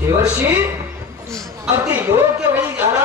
देवर्षी अगदी योग्य वेळी आला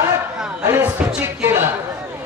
आणि सूचित केला,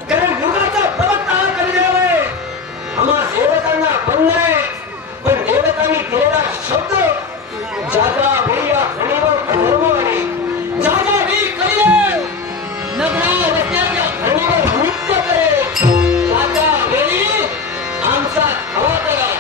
कारण युगाचा प्रवक्ता कलियुग आहे. आम्हा देवतांना बंधन आहे, पण देवतांनी दिलेला शब्द जागा वेळी या खणीवर धर्म आहे. जागा वेळी कलियुग नग्ना रस्त्याच्या खणीवर नृत्य करे. जागा वेळी आमचा हवा करा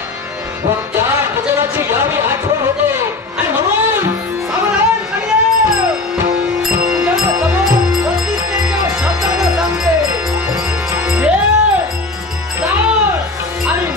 व त्या वचनाची यावी आठवण होते. आणि म्हणून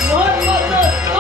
महत्वाचं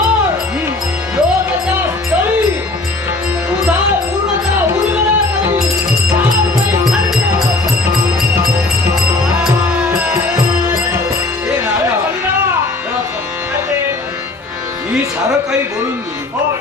काही बोलून गेली. होय.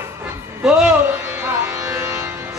पण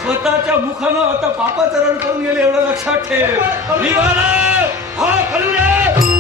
स्वतःच्या मुखानं आता पापाचरण करून गेले एवढं लक्षात ठेव. निघाला हा करू रे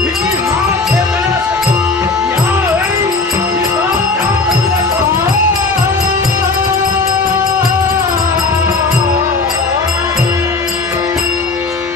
हिची मात हे करण्यासाठी. यावेळी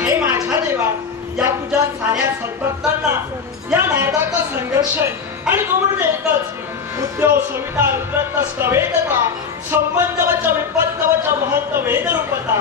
हे माझ्या देवा, या तुझ्या साऱ्या सद्भक्तांना या नारदाचा संघर्ष आहे आणि तो म्हणजे एकच उद्योग सविता रुद्रत्न स्तवेदता संबंधवच विपत्तवच महंत वेदरूपता.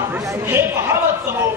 हे पहावंच हो,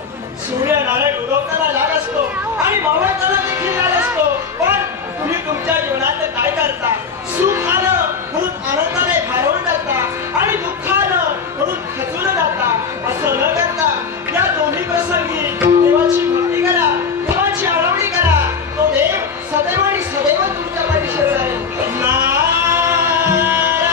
सूर्य नारायण उगवताना लाग असतो आणि मावळताना देखील लाग असतो. पण तुम्ही तुमच्या जीवनात काय करता? सुख आलं म्हणून आनंदाने भारावून टाकता आणि दुःख आलं म्हणून खचून जाता. असं न करता या दोन्ही प्रसंगी देवाची भक्ती करा, देवाची आळवणी करा. तो देव सदैव आणि सदैव तुमच्या पाठीशी राहील.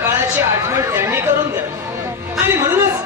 काळाची आठवण त्यांनी करून द्यावी आणि म्हणूनच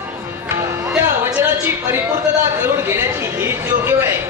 त्या वचनाची परिपूर्तता करून घेण्याची हीच योग्य वेळ आहे.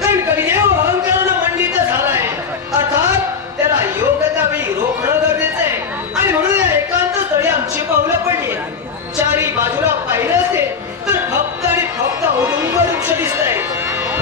कारण कलिदेव अहंकारानं मंडित झालाय, अर्थात त्याला योग्य त्या वेळी रोखणं गरजेचं आहे. आणि म्हणून या एकांत स्थळी आमची पावलं पडली. चारी बाजूला पाहिलं असेल तर फक्त आणि फक्त औदुंब वृक्ष दिसतंय.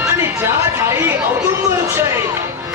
आणि ज्या ठाई औदुंब वृक्ष आहे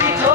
तिथं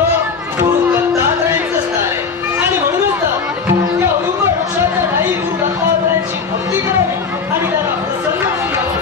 गुरु दत्तात्रयांचं स्थान आहे. आणि म्हणूनच तर या औदुंब वृक्षाच्या ठाई गुरु दत्तात्रयांची भक्ती करावी आणि त्याला प्रसन्न करून घ्यावं.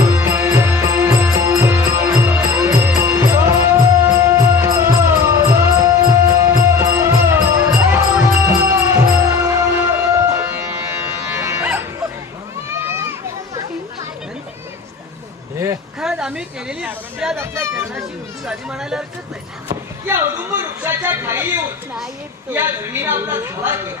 खरंच आम्ही केलेली भक्ती आज आपल्या चरणाशी उंची झाली म्हणायला हरकत नाही. या औदुंब वृक्षाच्या खाली येऊन या धरणीला आपला सभा केला.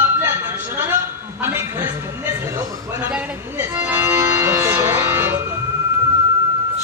आपल्या दर्शनानं आम्ही खरंच धन्य झालो. भगवान धन्य झालो.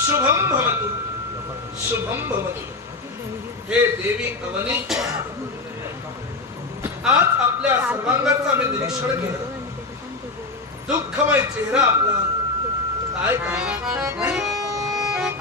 शुभम भवतु शुभम भवती. हे देवी अवनी, आज आपल्या सर्वांगाचं आम्ही निरीक्षण केलं. दुःखमय चेहरा आपला काय काय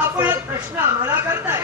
आपण प्रश्न आम्हाला करताय.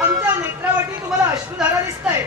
आमच्या नेत्रावरती तुम्हाला अश्रुधारा दिसताय.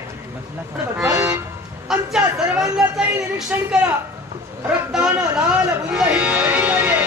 आमच्या सर्वांगाचंही निरीक्षण करा. रक्तानं लाल बुंद ही झळली नाहीये.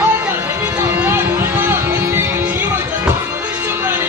आज या धरणीचा उद्धार होणारा प्रत्येक जीव, जंतू, मनुष्य, प्राणी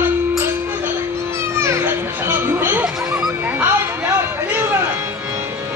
आज त्रस्त झालाय. आज या कलियुगात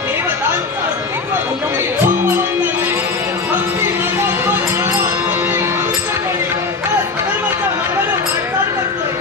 देवतांचं अस्तित्व भूमी लोकवत झालंय. भक्ती नादात्मक नादात भक्ती मनुष्याकडे आज धर्माच्या मार्गाने वाटचाल करतोय.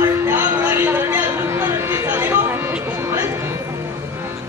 आणि त्यामुळे ही धरण्यात रक्तरक्ती झाली हो.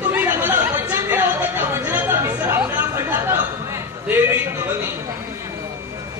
तुम्ही आम्हाला वचन दिलं होतं, त्या वचनाचा विसर आपल्याला पडला का? देवी अवनी,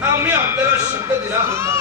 आम्ही आपल्याला शब्द दिला होता.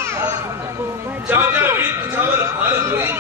ज्या ज्या वेळी तुझ्यावर भार होईल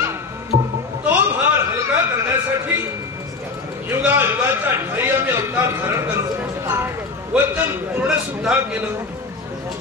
तो भार हलका करण्यासाठी युगायुगाच्या ठाई आम्ही अवतार धारण करू. वचन पूर्ण सुद्धा केलं.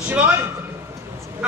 शिवाय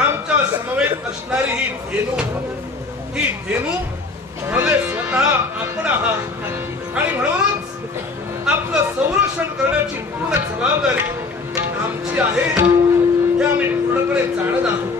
आमच्या समवेत असणारी ही धेनू म्हणजे स्वतः आपण आहात. आणि म्हणून आपलं संरक्षण करण्याची पूर्ण जबाबदारी आमची आहे हे आम्ही पूर्णपणे जाणत आहोत.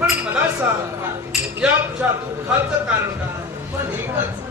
पण मला सांग, या तुझ्या दुःखाचं कारण काय? पण एकच,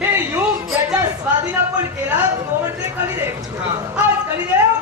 हे युग ज्याच्या स्वाधीन आपण केला तो म्हणजे कलिदेव. आज कलिदेव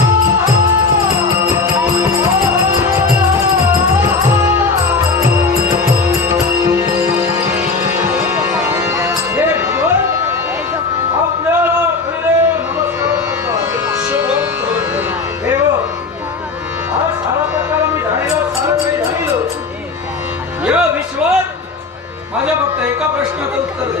माझ्या फक्त एका प्रश्नाचं उत्तर दे.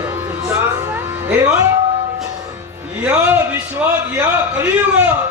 देवा, या विश्वात या कलियुगात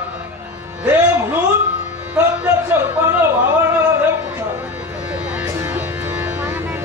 देव म्हणून प्रत्यक्ष रूपानं वावरणारा देव कुठला?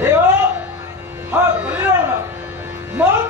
देवा, हा कलियुग. मग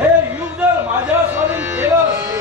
हे युग जर माझ्या स्वाधीन केलं असते,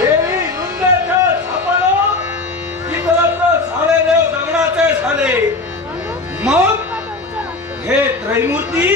देवी वृंदाच्या छापानं इतरत्र सारे देव दगडाचे झाले. मग हे त्रैमूर्ती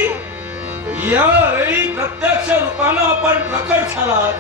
यावेळी प्रत्यक्ष रूपानं आपण प्रकट झालात.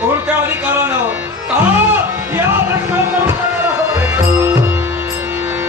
कोणत्या अधिकारानं? का या प्रश्नाचं उत्तर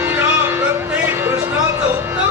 तुझ्या प्रत्येक प्रश्नाचं उत्तर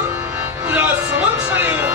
तुझ्या समक्ष येऊन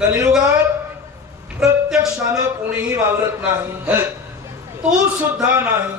कलियुगात प्रत्यक्षानं कोणीही वावरत नाही. तू सुद्धा नाही.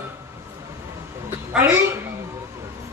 आणि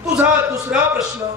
तुझा दुसरा प्रश्न,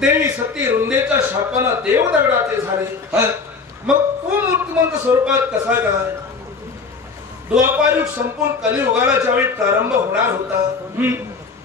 देवी सती रुंदेच्या शापानं देव दगडाचे झाले. मग तू मूर्तिमंत स्वरूपात कसा काय? द्वापारयुग संपून कलियुगाला ज्यावेळी प्रारंभ होणार होता,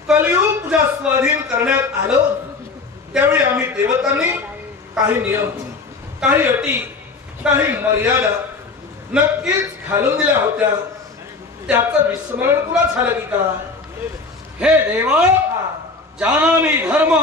कलियुग तुझ्या स्वाधीन करण्यात आलं, त्यावेळी आम्ही देवतांनी काही नियम, काही अटी, काही मर्यादा नक्कीच घालून दिल्या होत्या. त्याचं विस्मरण तुला झालं की काय? हे देवा, जानामि धर्म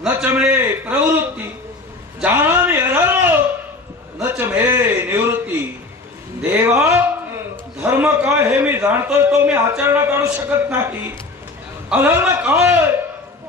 न च मे प्रवृत्ती, जानामि अधर्म न च मे निवृत्ती. देवा, धर्म काय हे मी जाणतोय, तो मी आचरणात आणू शकत नाही. अधर्म काय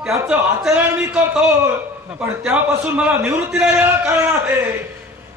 त्याचं आचरण मी करतो, पण त्यापासून मला निवृत्ती नाही यायला कारण आहे.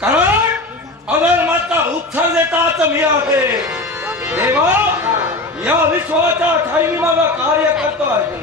कारण अधर्माचा उत्तर देताच मी आहे. देवा, या विश्वाच्या ठाई मी माझं कार्य करतो आहे.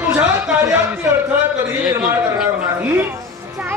तुझ्या कार्यात ती अडथळा कधी निर्माण करणार नाही.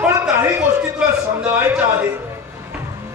पण काही गोष्टी तुला समजावायच्या आहेत.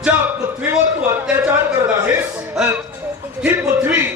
ज्या पृथ्वीवर तू अत्याचार करत आहेस, ही पृथ्वी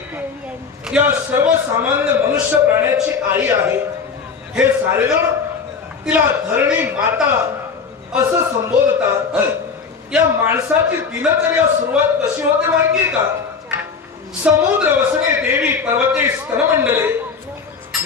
या सर्वसामान्य मनुष्य प्राण्याची आई आहे. हे सारेजण तिला धरणी माता असं संबोधतात. या माणसाची दिनचर्या सुरुवात कशी होते माहितीये का? समुद्र वसने देवी पर्वते स्तनमंडले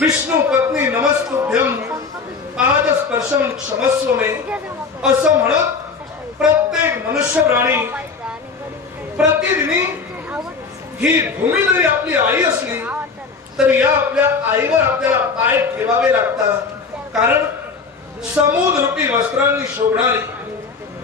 विष्णू पत्नी नमस्तुभ्यम पाद स्पर्शम क्षमस्व मे असं म्हणत प्रत्येक मनुष्य प्राणी प्रतिदिनी ही भूमी जरी आपली आई असली तर या आपल्या आईवर आपल्याला पाय ठेवावे लागतात. कारण समुद्ररूपी वस्त्रांनी शोभणारी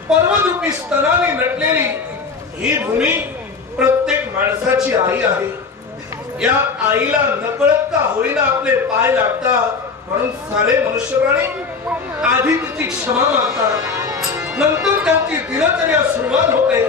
पर्वतरूपी स्तनांनी नटलेली ही भूमी प्रत्येक माणसाची आई आहे. या आईला नकळत का होईना आपले पाय लागतात. म्हणून सारे मनुष्य प्राणी आधी तिची क्षमा मागतात, नंतर त्यांची दिनचर्या सुरुवात होते.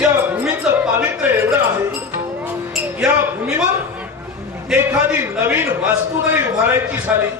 या भूमीचं पावित्र्य एवढं आहे. या भूमीवर एखादी नवीन वास्तू जरी उभारायची झाली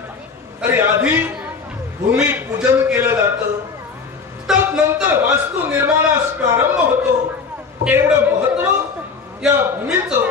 तरी आधी भूमी पूजन केलं जातं. तदनंतर वास्तू निर्माणास प्रारंभ होतो. एवढं महत्व या भूमीचं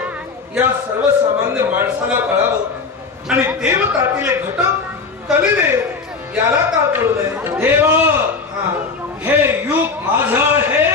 या सर्वसामान्य माणसाला कळावं आणि देवतातील घटक कलिदेव याला का कळू नये? देवा, हे युग माझं आहे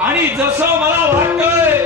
आणि जसं मला वाटतंय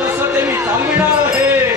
तसं ते मी चालविणार आहे.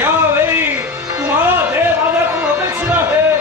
यावेळी तुम्हाला देव माझ्याकडून अपेक्षित आहे,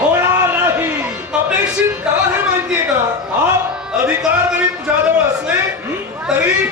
होणार नाही. अपेक्षित का हे माहितीये का? अधिकार जरी तुझ्याजवळ असले तरी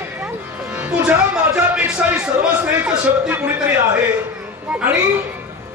तुझ्या माझ्यापेक्षाही सर्वश्रेष्ठ शक्ती कुणीतरी आहे. आणि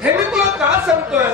हे मी तुला का सांगतोय?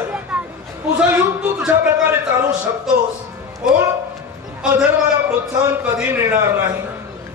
तुझं युग तू तुझ्या प्रकारे चालू शकतोस, पण अधर्माला प्रोत्साहन कधी मिळणार नाही.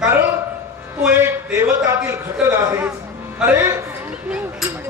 कारण तू एक देवतातील घटक आहेस. अरे,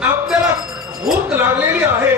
आपल्याला भूक लागलेली आहे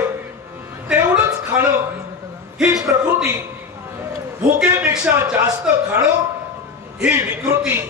तेवढंच खाणं ही प्रकृती, भूकेपेक्षा जास्त खाणं ही विकृती.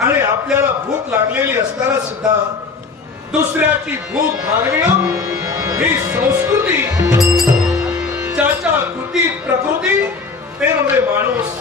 आणि आपल्याला भूक लागलेली असताना सुद्धा दुसऱ्याची भूक भागविणं ही संस्कृती. ज्याच्या कृतीत प्रकृती ते म्हणजे माणूस,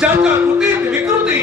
ज्याच्या कृतीत विकृती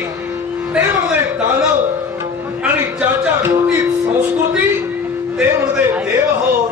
ते म्हणजे दानव, आणि ज्याच्या कृतीत संस्कृती ते म्हणजे देव. हो,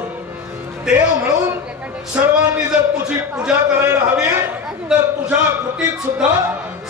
देव म्हणून सर्वांनी जर तुझी पूजा करायला हवी तर तुझ्या कृतीत सुद्धा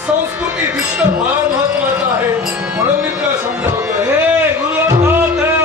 संस्कृती दिसणं फार महत्वाचं आहे. म्हणून मी तुला समजावतोय. हे गुरुदत्ता,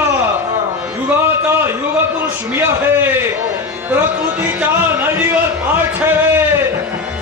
युगाचा युगपुरुष मी आहे. प्रकृतीच्या नळीवर पाय ठेवे,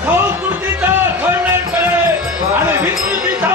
संस्कृतीचा खंडन करे आणि विकृतीचा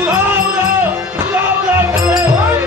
उदाउदा करे.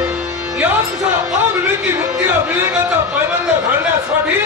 या तुझ्या अविवेकी वृत्तीला विवेकाचा पायबंद घालण्यासाठी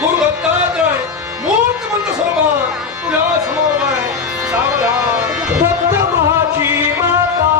गुरुदत्तात्रय मूर्तिमंत स्वरूपात तुझ्या समोर आहे. सावधान. दत्त महाची माता,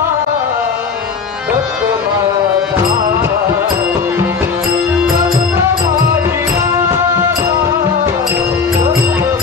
दत्त माता, दत्त माझी माता, दत्त माता,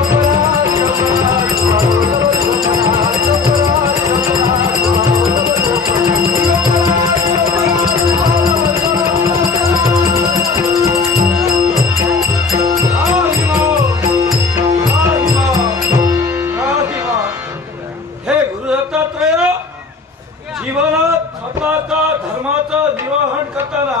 जीवनात स्वतःच्या धर्माचं निर्वहन करताना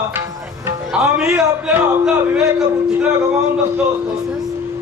आम्ही आपल्या विवेक बुद्धीला गमावून बसलो असतो.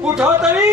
कुठंतरी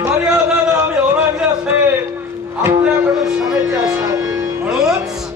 मर्यादा आम्ही ओलांडली असेल आपल्याकडून क्षमेची आशा आहे. म्हणूनच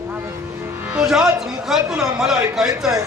तुझ्याच मुखातून आम्हाला ऐकायचं आहे.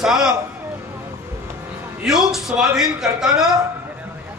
सांग, युग स्वाधीन करताना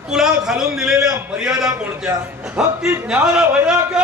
तुला घालून दिलेल्या मर्यादा कोणत्या? भक्ती ज्ञान वैराग्य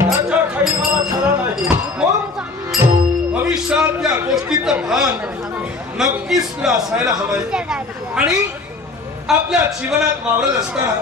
याच्या खाली मला खरा नाही. मग भविष्यातल्या गोष्टीचं भान नक्कीच तुला असायला हवंय. आणि आपल्या जीवनात वावरत असताना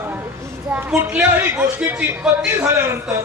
कुठल्याही गोष्टीची पत्ती झाल्यानंतर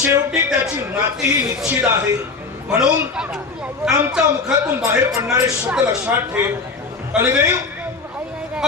शेवटी त्याची नातीही निश्चित आहे. म्हणून आमच्या मुखातून बाहेर पडणारे शब्द लक्षात ठेव. कलिदेव,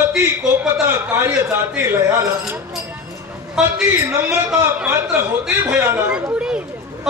अति कोपता कार्य जाते लयाला, अति नम्रता पात्र होते भयाला,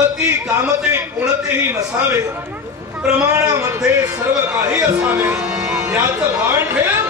अति कामते कोणतेही नसावे, प्रमाणामध्ये सर्व काही असावे. याचं भान ठेव.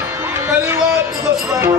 कलियुगात तुझं सुधारणा.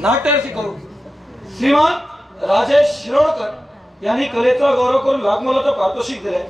नाट्याची करू श्रीमान राजेश शिरोडकर यांनी कलेचा गौरव करून वाघमोलाचं पारितोषिक दिले.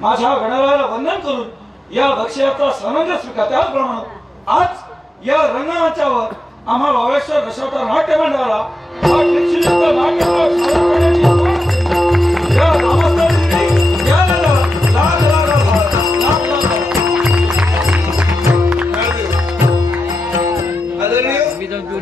माझ्या गणरायाला वंदन करून या बक्षिसाचा सानंद स्वीकार. त्याचप्रमाणे आज या रंगमंचावर आम्हा वावेश्वर दशावतार नाट्य मंडळाला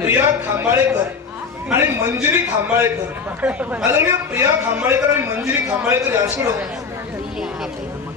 प्रिया खांबाळेकर आणि मंजिरी खांबाळेकर, आदरणीय प्रिया खांबाळेकर आणि मंजिरी खांबाळेकर यांच्याकडून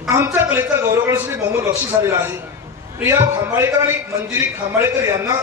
आमच्या कलेचा गौरव करण्यासाठी बहुमोल बक्षीस आलेला आहे. प्रिया खांबाळेकर आणि मंजिरी खांबाळेकर यांना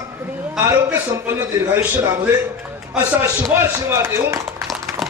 आरोग्य संपन्न दीर्घायुष्य लाभू दे असा शुभ आशीर्वाद देऊन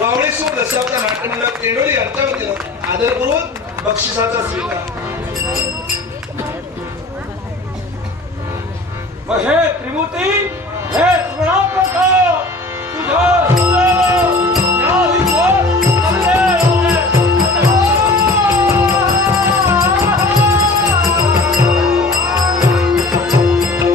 वावळेश्वर दशावतार नाट्य मंडळ तेंडोली यांच्या वतीनं आदरपूर्वक बक्षिसाचा स्वीकार. हे त्रिमूर्ती, हे त्रिगुणात्मक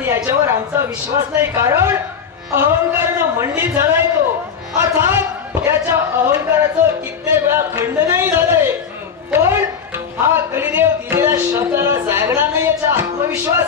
याच्यावर आमचा विश्वास नाही, कारण अहंकारानं मंडित झालाय तो. अर्थात याच्या अहंकाराचं कित्येक वेळा खंडनही झालंय, पण हा कलिदेव दिलेल्या शब्दाला जागणार नाही याचा आत्मविश्वास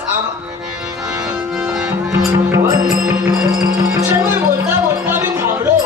बोलता बोलता मी थांबलो.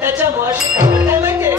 त्याच्या मुळाशी कारण काय माहितीये?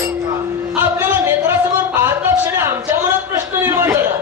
आपल्याला नेत्रासमोर पाहता क्षणी आमच्या मनात प्रश्न निर्माण झाला.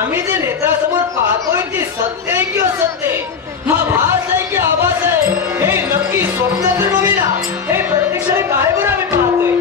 आम्ही जे नेत्रासमोर पाहतोय ती सत्य आहे की असत्य आहे? हा भास आहे की आभास आहे? हे नक्की स्वप्न तर नव्हे ना, हे प्रत्यक्षाने काय बरं आम्ही पाहतोय?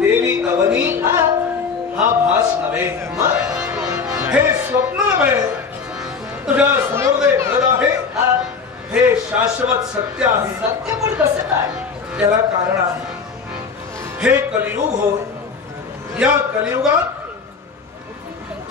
देवी अवनी, हा भास नव्हे, हे स्वप्न नव्हे. तुझ्या समोर जे घडत आहे हे शाश्वत सत्य आहे. सत्य पण कसं काय? त्याला कारण आहे. हे कलियुग हो. या कलियुगात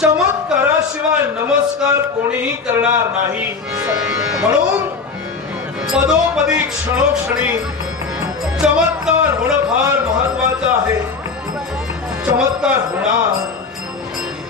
चमत्काराशिवाय नमस्कार कोणीही करणार नाही. म्हणून पदोपदी क्षणोक्षणी चमत्कार होणं फार महत्वाचं आहे. चमत्कार होणार,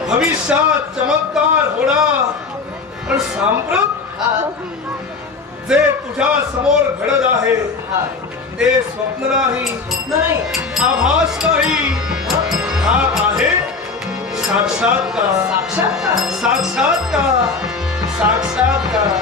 भविष्यात चमत्कार होणार, पण सांप्रत जे तुझ्या समोर घडत आहे ते स्वप्न नाही, आभास नाही, हा आहे साक्षात्कार. साक्षात्कार, साक्षात्कार.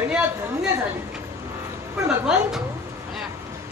धरणी आज धन्य झाली. पण भगवान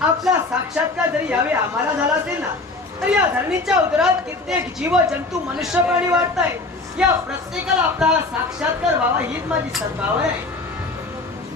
आपला साक्षात्कार जरी यावे आम्हाला झाला असेल ना, तर या धरणीच्या उदरात कित्येक जीव जंतू मनुष्य प्राणी वाटताय. या प्रत्येकाला आपला साक्षात्कार व्हावा हीच माझी सद्भावना आहे.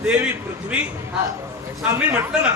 देवी पृथ्वी, आम्ही म्हटलं ना,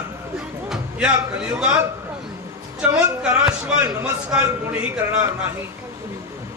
या कलियुगात चमत्काराशिवाय नमस्कार कोणीही करणार नाही.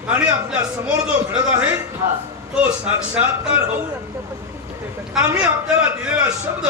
आणि आपल्या समोर जो घडत आहे तो साक्षात्कार हो. आम्ही आपल्याला दिलेला शब्द,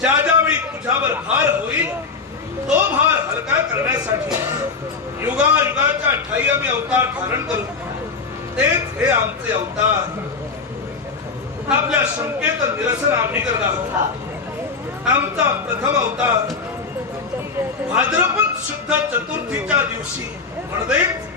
ज्या ज्यावेळी तुझ्यावर भार होईल तो भार हलका करण्यासाठी युगायुगाच्या ठाई आम्ही अवतार धारण करू. तेच हे आमचे अवतार. आपल्या शंकेचं निरसन आम्ही करत आहोत. आमचा प्रथम अवतार भाद्रपद शुद्ध चतुर्थीच्या दिवशी, म्हणजेच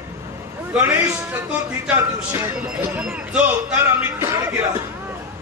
गणेश चतुर्थीच्या दिवशी जो अवतार आम्ही धारण केला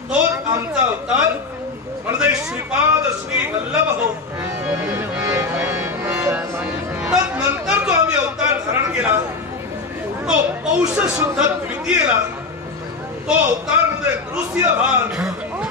तोच आमचा अवतार म्हणजे श्रीपाद श्री वल्लभ हो. नंतर जो आम्ही अवतार धारण केला तो पौष शुद्ध द्वितीयेला, तो अवतार म्हणजे नृसिंह भाग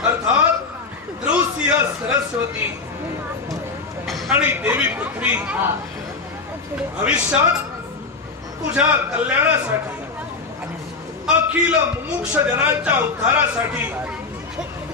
अर्थात नृसिंह सरस्वती. आणि देवी पृथ्वी, भविष्यात तुझ्या कल्याणासाठी, अखिल मुमुक्ष जनांच्या उद्धारासाठी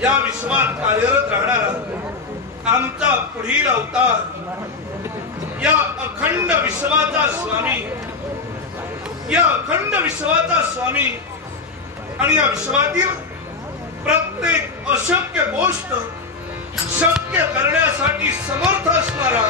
या विश्वात कार्यरत राहणारा आमचा पुढील अवतार, या अखंड विश्वाचा स्वामी, या अखंड विश्वाचा स्वामी आणि या विश्वातील प्रत्येक अशक्य गोष्ट शक्य करण्यासाठी समर्थ असणारा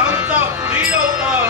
आमचा पुढील अवतार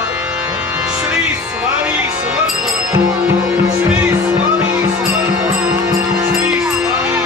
श्री स्वामी समर्थ. श्री स्वामी समर्थ. श्री स्वामी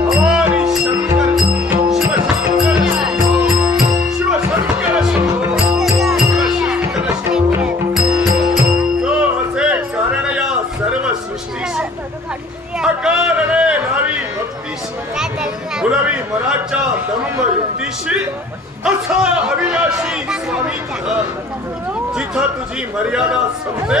तुझी मर्यादा समजे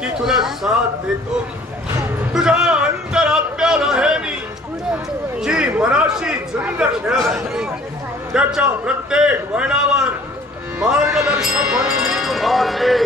तिथूनच साथ देतो. तुझ्या अंतरात्म्यात आहे मी, जी मनाशी झुंज खेळत आहे. त्याच्या प्रत्येक वळणावर मार्गदर्शक म्हणून मी तुझा आहे.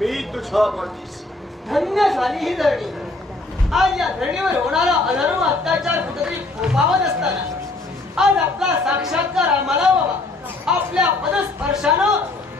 मी तुझा पाठीस. धन्य झाली ही धरणी. आज या धरणीवर होणारा अधर्म अत्याचार कुठेतरी फोफावत असताना आज आपला साक्षात्कार आम्हाला व्हावा. आपल्या पदस्पर्शानं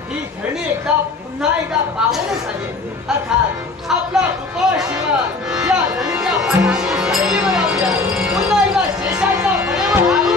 ही धरणी पुन्हा एकदा पावन झाली. अर्थात आपला कृपाशिवाय या धरणीच्या पाठीशी धरणीवर आपल्या पुन्हा एकदा शेषाच्या फळेवर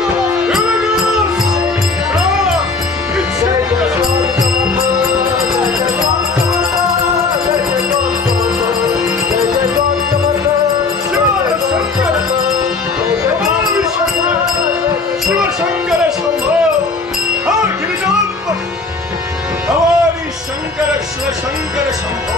शिवशंकर शंभो.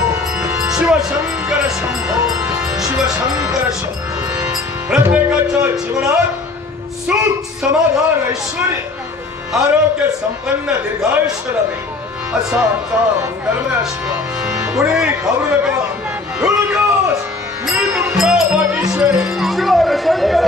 शिवशंकर शंभो. शिवशंकर शंभो. प्रत्येकाच्या जीवनात सुख समाधान ऐश्वर आरोग्य संपन्न दीर्घायुष्य लाभे असा आमचा मंगलमय आशीर्वाद. कुणी घाबरू नका. मी तुमच्या पाठीशी. शिवशंकर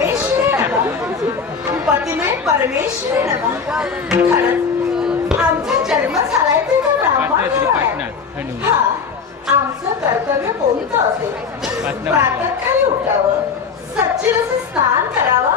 परमेश्वरी नमः पतिमय परमेश्वरी नमः खरंच आमचा जन्म झालाय ते तर ब्राह्मण घराण्यात. हा आमचं कर्तव्य कोणतं असेल? प्रातःकाळी उठावं, सच्चिरचं स्नान करावं,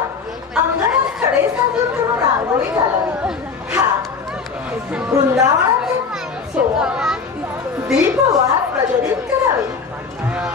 अंगणात खडे साजून करून रांगोळी घालावी. हा वृंदावनात दीपवार प्रज्वलित करावे,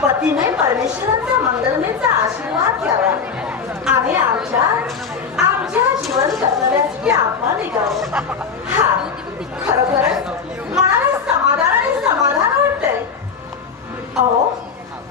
पतिमय परमेश्वरांचा मंगलमयचा आशीर्वाद घ्यावा आणि आमच्या जीवन कर्तव्यासाठी आत्मा निघावं. हा खरोखरच मनाला समाधान वाटतंय. अहो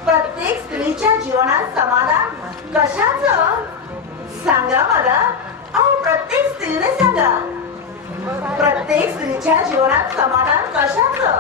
प्रत्येक स्त्रीच्या जीवनात समाधान कशाचं सांगा मला. अहो प्रत्येक स्त्रीने सांगा, प्रत्येक स्त्रीच्या जीवनात समाधान कशाचं?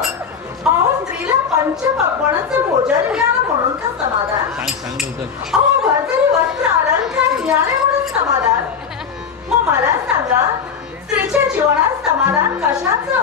अहो स्त्रीला पंचपक्वान्नाचं भोजन मिळालं म्हणून का समाधान? अहो भरभरी वस्त्र अलंकार मिळाले म्हणून समाधान? मग मला सांगा स्त्रीच्या जीवनात समाधान कशाचं?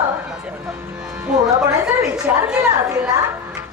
पूर्णपणे जर विचार केला असेल ना,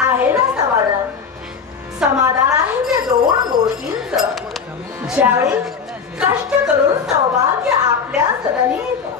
आहे ना समाधान. समाधान आहे ते दोन गोष्टींचं. ज्यावेळी कष्ट करून सौभाग्य आपल्या सदनी येतो,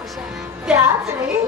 त्याच वेळी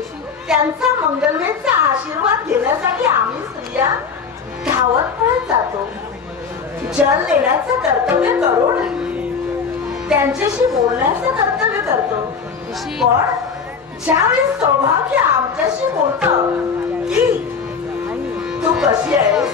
त्यांचा मंगलमयचा आशीर्वाद घेण्यासाठी आम्ही स्त्रिया धावत पळत जातो. जल देण्याचं कर्तव्य करून त्यांच्याशी बोलण्याचं कर्तव्य करतो. पण ज्यावेळी सौभाग्य आमच्याशी बोलतं की तू कशी आहेस,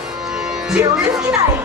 जेवलीस की नाही,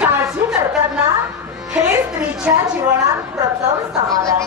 काळजी करतात ना, हे स्त्रीच्या जीवनात प्रथम समाधान.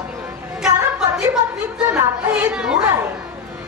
कारण पती पत्नीचं नातं हे दृढ आहे,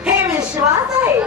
हे विश्वास आहे.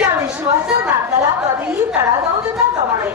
या विश्वासाच्या नात्याला कधीही तडा जाऊ देता कामा नये.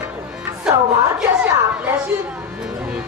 सौभाग्याशी आपल्याशी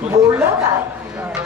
बोललं काय,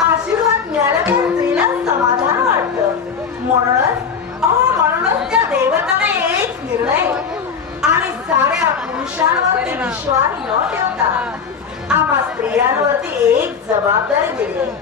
आशीर्वाद मिळाला त्या स्त्रीला समाधान वाटतं. म्हणूनच त्या देवताने एक निर्णय आणि साऱ्या पुरुषांवरती विश्वास न ठेवता आम्हा स्त्रियांवरती एक जबाबदारी दिली आहे.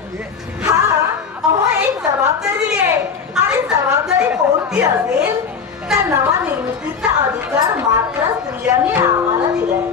एक जबाबदारी दिली आहे. आणि जबाबदारी कोणती असेल तर नवनिर्मितीचा अधिकार मात्र स्त्रियांनी आम्हाला दिलाय.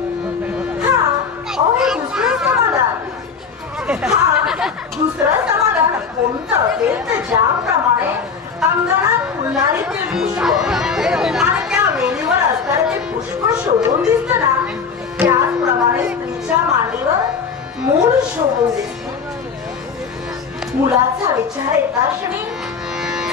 दुसरं समाधान कोणतं असेल तर ज्याप्रमाणे अंगणात फुलणारी ते पुष्प आणि त्या वेलीवर असणारे ते पुष्प शोभून दिसत ना, त्याचप्रमाणे स्त्रीच्या मांडीवर मूळ शोभून दिसत. मुलाचा विचार येता क्षणी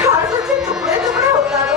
खारजूचे तुकडे तुकडे होतात.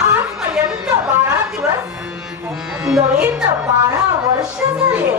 आजपर्यंत 12 दिवस नव्हे तर 12 वर्ष झाली.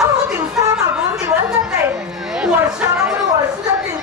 अहो दिवसामागून दिवस जात आहेत, वर्षामागून वर्ष जातील.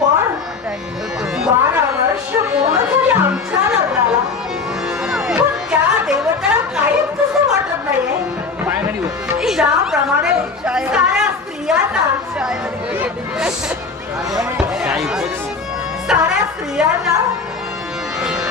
पण 12 वर्ष पूर्ण झाली आमच्या लग्नाला. पण त्या देवतेला काहीच कसं वाटत नाहीये. ज्याप्रमाणे साऱ्या स्त्रियांना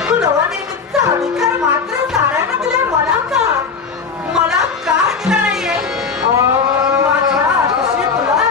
तू नवनिर्मितीचा अधिकार मात्र साऱ्यांना दिला, मला का दिला नाहीये? माझ्या आयुष्य तुला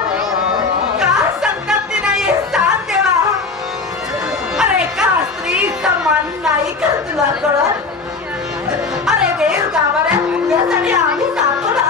का संतप्ती नाहीये? सांग देवा. अरे का स्त्रीचं मन नाही का तुला कळत? अरे देव गावाला पुण्यासाठी आम्ही जातो ना,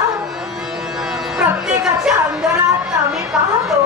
प्रत्येकाच्या अंगणात आम्ही पाहतो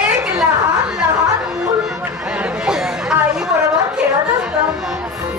एक लहान मूल आई बरोबर खेळत असत.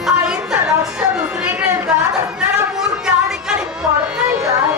आईचं लक्ष दुसरीकडे जात असताना मूल त्या ठिकाणी पडत नाही काय?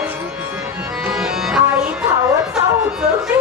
आई धावत जाऊन उचलते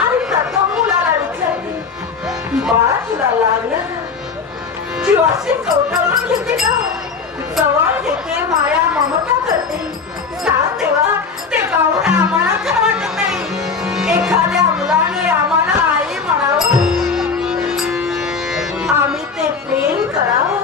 आणि प्रथम मुलाला विचारते, बाळा तुला लागलं ना? जीवाशी कवटाळून घेते का? जवळ घेते, माया ममता करते. सांग तेव्हा ते पाहून आम्हाला काय वाटत नाही? एखाद्या मुलाने आम्हाला आई म्हणावं, आम्ही ते प्रेम करावं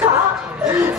का?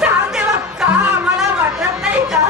सांग तेव्हा का आम्हाला वाटत नाही का?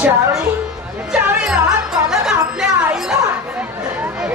ज्यावेळी लहान बालक आपल्या आईला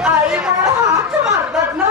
आई म्हणून हाक मारतात ना,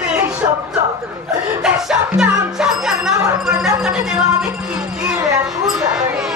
ते शब्द आमच्या कर्णावर पडण्यासाठी तेव्हा आम्ही किती व्याकुळ झाले.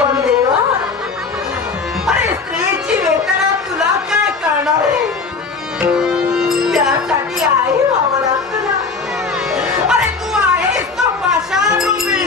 पण देवा, अरे स्त्रीची वेदना तुला काय करणार आहे? त्यासाठी आई व्हावं लागतं ना. अरे तू आहेस तो पाषाण रूपी.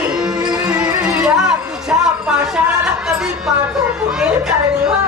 या तुझ्या पाषाणाला कधी पाठवू भागेल का रे देवा?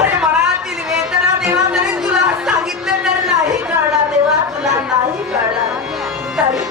अरे मनातील वेदना देवा तरी तुला सांगितलं तर नाही कळणार देवा, तुला नाही कळणार तरी.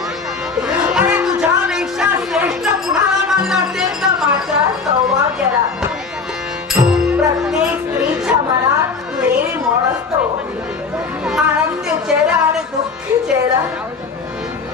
अरे तुझ्यापेक्षा श्रेष्ठ कुणाला मानला असेल तर माझ्या सौभाग्याला. प्रत्येक स्त्रीच्या मनात वेळी मोड असतो, आनंदी चेहरा आणि दुःखी चेहरा.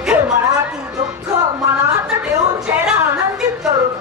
हे मनातील दुःख मनात ठेवून चेहरा आनंदित करून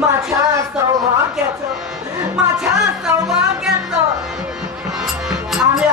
माझ्या सौभाग्याचं आम्ही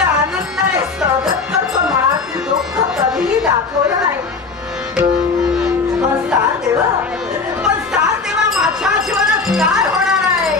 आनंदाने स्वागत करतो. मनातील दुःख कधीही दाखवलं नाही. पण सांग देवा माझ्या जीवनात काय होणार आहे?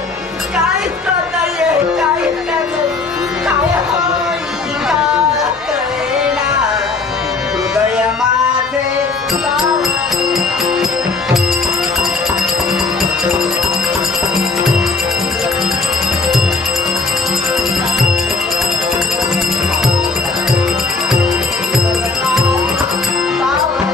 काहीच कळत नाहीये, काहीच कळत नाही. काय होईल का कळेना हृदय माझे.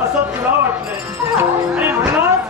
असं तुला वाटलंय आणि म्हणूनच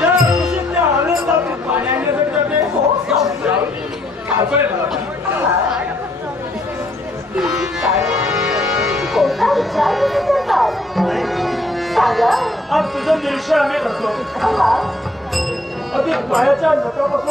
त्या प्रसिद्ध आनंदातून पाणी आणण्यासाठी जाते. आज तुझं निरीक्षण आम्ही करतो. अगदी पायाच्या नटापासून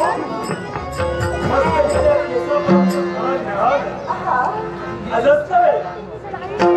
आजच नव्हे,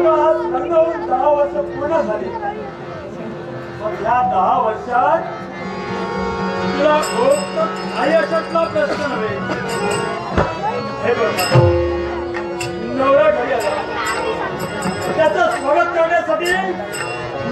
आज लग्न होऊन 10 वर्ष पूर्ण झाली. मग या 10 वर्षात तुला आई अशातला प्रश्न नव्हे. हे बघ, नवरा घरी आला, त्याचं स्वागत करण्यासाठी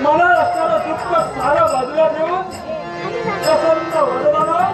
मला असणारं दुःख सारं बाजूला ठेवून प्रसन्न वदनानं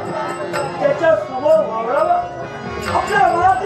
त्याच्या समोर वावरावं. आपल्या मनात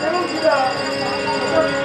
ठेवून दिला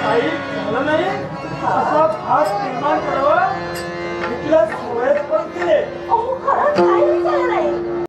काही झालं नाही असा भास निर्माण करावा